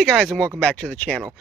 Hey guys, and welcome back to the channel.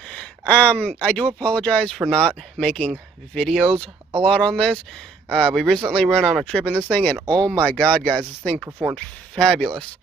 I do apologize for not making videos a lot on this. We recently went on a trip in this thing, and oh my god guys, this thing performed fabulous.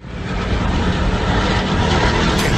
Can't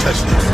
touch this.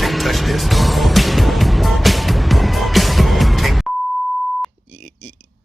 Can't touch this.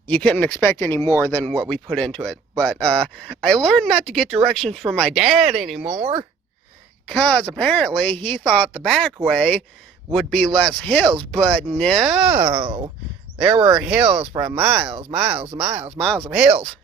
You couldn't expect any more than what we put into it. But I learned not to get directions from my dad anymore, because apparently he thought the back way would be less hills, but no. There were hills for miles, miles, miles, miles of hills.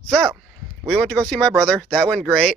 So, we went to go see my brother. That went great.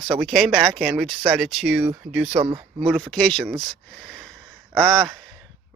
So we came back and we decided to do some modifications. We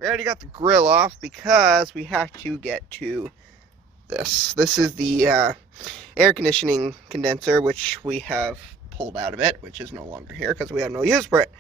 already got the grill off because we have to get to this. This is the air conditioning condenser, which we have pulled out of it, which is no longer here because we have no use for it.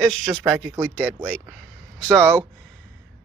It's just practically dead weight. So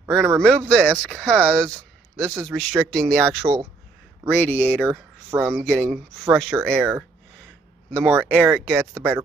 we're going to remove this because this is restricting the actual radiator from getting fresher air. The more air it gets, the better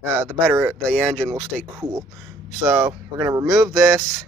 the engine will stay cool. So we're going to remove this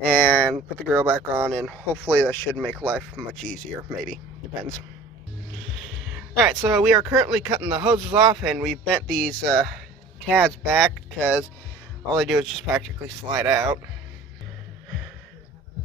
and put the grill back on, and hopefully that should make life much easier. Maybe. Depends. Alright, so we are currently cutting the hoses off, and we've bent these tabs back because all they do is just practically slide out.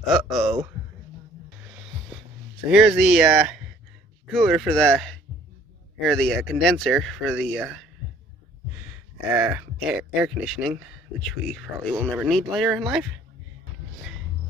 Uh-oh. So here's the cooler for the condenser for the air conditioning, which we probably will never need later in life.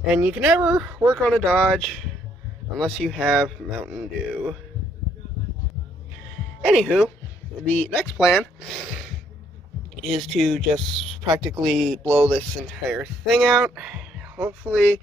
And you can never work on a Dodge unless you have Mountain Dew. Anywho, the next plan is to just practically blow this entire thing out. Hopefully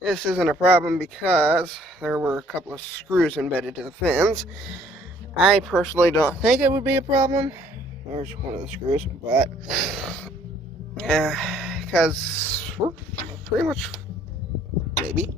this isn't a problem because there were a couple of screws embedded to the fins. I personally don't think it would be a problem. There's one of the screws, but because we're pretty much maybe.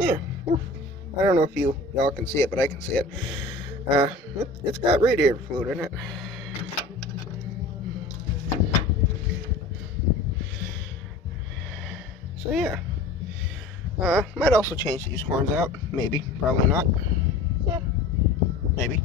Yeah, I don't know if y'all can see it, but I can see it. It's got radiator fluid in it. So yeah. Might also change these horns out. Maybe. Probably not. Yeah. Maybe.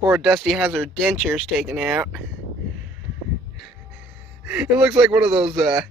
Poor Dusty has her dentures taken out. It looks like one of those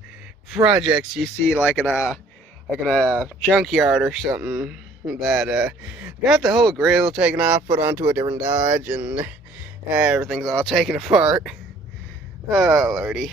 projects you see like in a junkyard or something, that got the whole grill taken off, put onto a different Dodge, and everything's all taken apart. Oh lordy.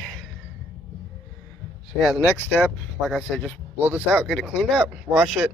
So yeah, the next step, like I said, just blow this out, get it cleaned out, wash it.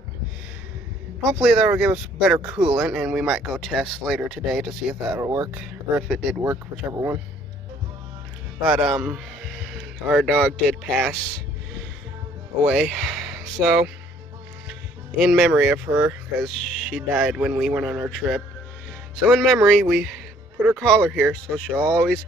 Hopefully that will give us better coolant, and we might go test later today to see if that'll work, or if it did work, whichever one. But our dog did pass away, so in memory of her, because she died when we went on our trip. So in memory, we put her collar here, so she'll always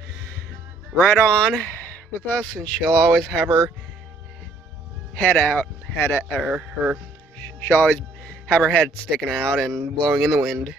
ride on with us, and she'll always have her head out, she'll always have her head sticking out and blowing in the wind.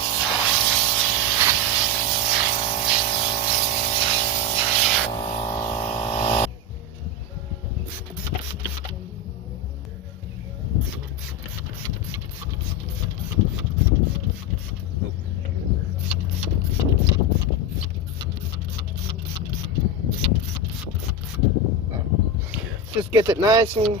Just gets it nice and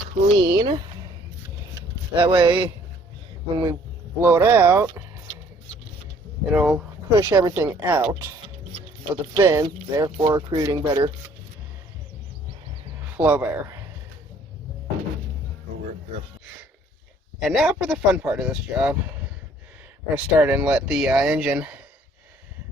clean. That way, when we blow it out, it'll push everything out of the fin, therefore creating better flow of air. And now for the fun part of this job. We're going to start and let the engine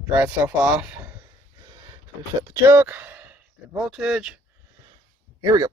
dry itself off. So we set the choke, good voltage. Here we go.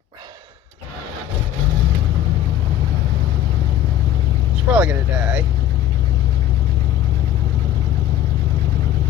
It's probably gonna die.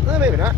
Well, maybe not.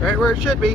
Right where it should be.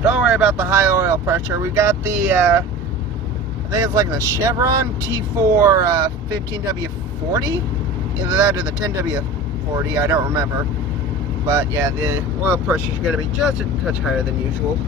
Don't worry about the high oil pressure. We got the, I think it's like the Chevron T4 15W40. Either that or the 10W40, I don't remember. But yeah, the oil pressure is going to be just a touch higher than usual.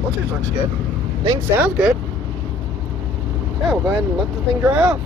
Voltage looks good. Thing sounds good. So we'll go ahead and let the thing dry off.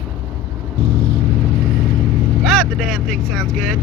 God, the damn thing sounds good.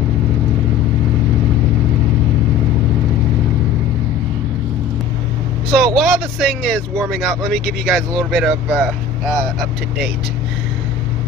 So while this thing is warming up, let me give you guys a little bit of up to date.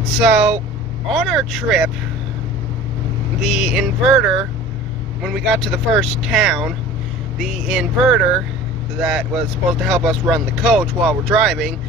So on our trip, the inverter, when we got to the first town, the inverter that was supposed to help us run the coach while we're driving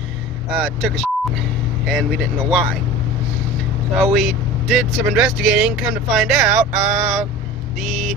took a shit, and we didn't know why. So we did some investigating. Come to find out, the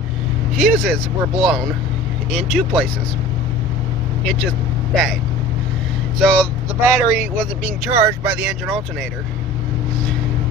fuses were blown in 2 places. It just died. So the battery wasn't being charged by the engine alternator.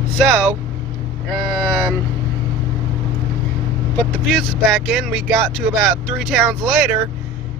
So put the fuses back in. We got to about 3 towns later,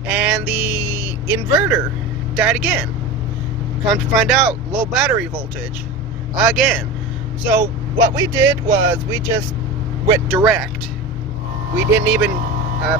and the inverter died again. Come to find out, low battery voltage again. So what we did was we just went direct. We didn't even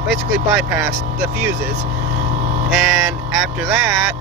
basically bypass the fuses. And after that,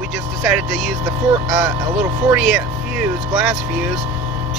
we just decided to use the a little 40 amp fuse, glass fuse,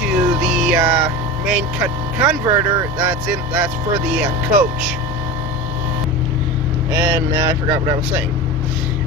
to the main converter that's for the coach. And I forgot what I was saying.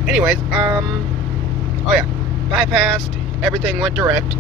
Anyways, oh yeah, bypassed, everything went direct,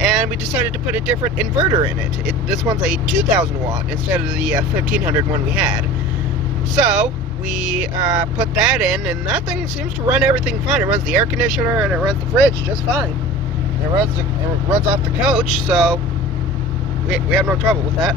and we decided to put a different inverter in it. This one's a 2,000 watt instead of the 1,500 one we had. So we put that in, and that thing seems to run everything fine. It runs the air conditioner and it runs the fridge just fine. It runs off the coach, so we have no trouble with that.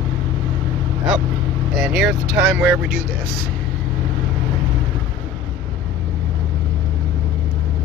Oh, and here's the time where we do this.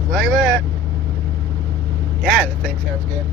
Like that. Yeah, the thing sounds good.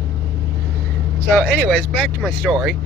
So anyways, back to my story.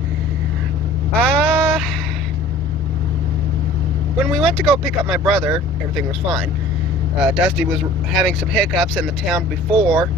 When we went to go pick up my brother, everything was fine. Dusty was having some hiccups in the town before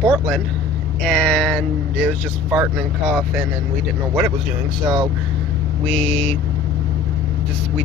Portland, and it was just farting and coughing, and we didn't know what it was doing. So we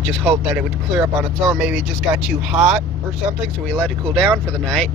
just hoped that it would clear up on its own. Maybe it just got too hot or something, so we let it cool down for the night,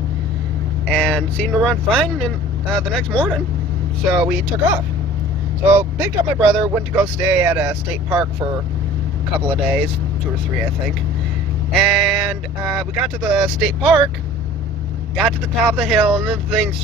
and seemed to run fine the next morning. So we took off. So picked up my brother, went to go stay at a state park for a couple of days, 2 or 3 I think, and we got to the state park, got to the top of the hill, and the thing's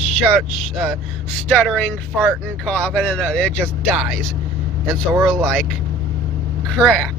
stuttering, farting, coughing, and it just dies. And so we're like, crap.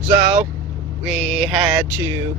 So we had to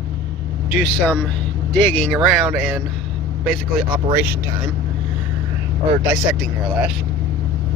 do some digging around and basically operation time, or dissecting more or less.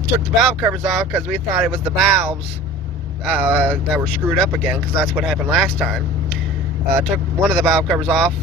Took the valve covers off because we thought it was the valves that were screwed up again, because that's what happened last time. Took one of the valve covers off,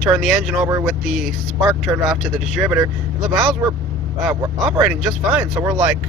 turned the engine over with the spark turned off to the distributor, and the valves were operating just fine. So we're like,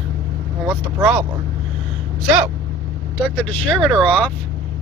well, what's the problem? So took the distributor off,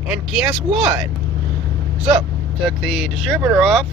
and guess what? So took the distributor off,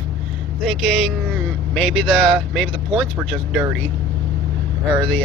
thinking maybe the points were just dirty, or the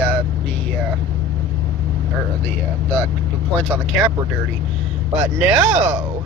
points on the cap were dirty. But no,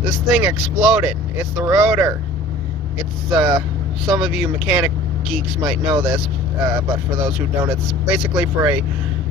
this thing exploded. It's the rotor. It's some of you mechanic geeks might know this, but for those who don't, it's basically for a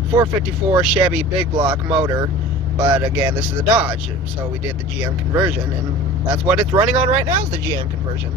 454 Chevy big block motor. But again, this is a Dodge, so we did the GM conversion, and that's what it's running on right now, is the GM conversion.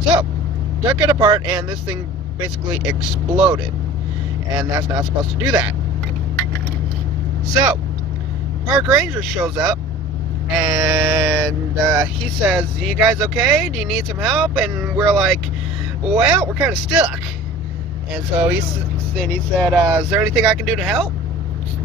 So took it apart, and this thing basically exploded, and that's not supposed to do that. So park ranger shows up, and he says, "You guys okay? Do you need some help?" And we're like, well, we're kind of stuck. And so he said, is there anything I can do to help?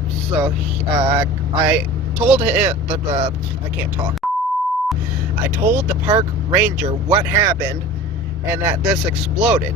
So I told him, I can't talk. I told the park ranger what happened and that this exploded.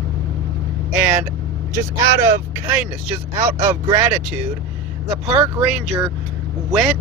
And just out of kindness, just out of gratitude, the park ranger went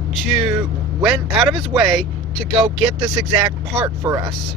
out of his way to go get this exact part for us.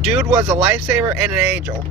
Dude was a lifesaver and an angel.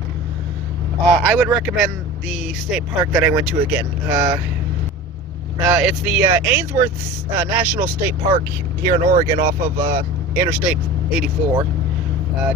I would recommend the state park that I went to again. It's the Ainsworth National State Park here in Oregon off of Interstate 84.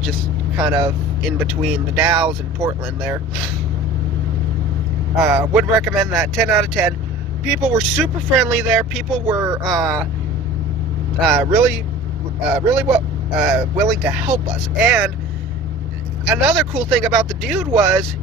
Just kind of in between the Dalles and Portland there. Would recommend that. 10 out of 10. People were super friendly there. People were really willing to help us. And another cool thing about the dude was,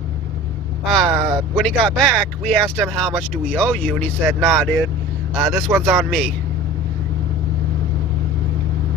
when he got back, we asked him, how much do we owe you? And he said, nah, dude, this one's on me.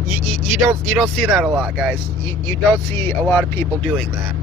You don't see that a lot, guys. You don't see a lot of people doing that.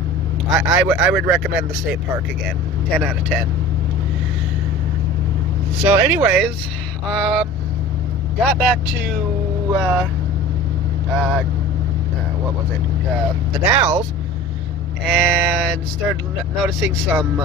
I would recommend the state park again. 10 out of 10. So anyways, got back to what was it? The Dalles, and started noticing some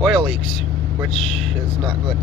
oil leaks, which is not good.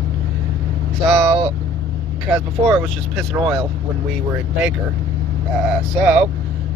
So, because before it was just piss and oil when we were in Baker, so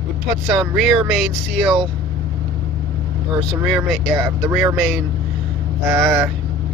we put some rear main seal, or some rear main, the rear main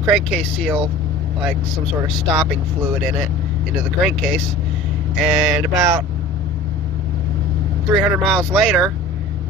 crankcase seal, like some sort of stopping fluid in it, into the crankcase. And about 300 miles later,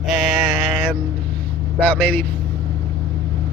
and about maybe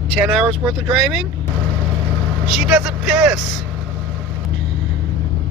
10 hours worth of driving, she doesn't piss.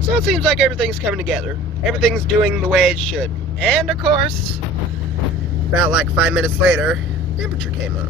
So it seems like everything's coming together. Everything's doing the way it should. And of course, about like 5 minutes later, temperature came up.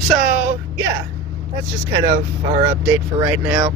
So yeah, that's just kind of our update for right now.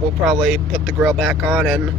We'll probably put the grill back on and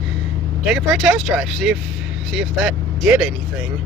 take it for a test drive. See if that did anything.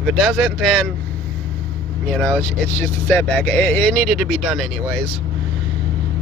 If it doesn't, then you know, it's just a setback. It needed to be done anyways.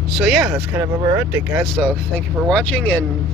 So yeah, that's kind of our update, guys. So thank you for watching, and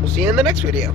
we'll see you in the next video.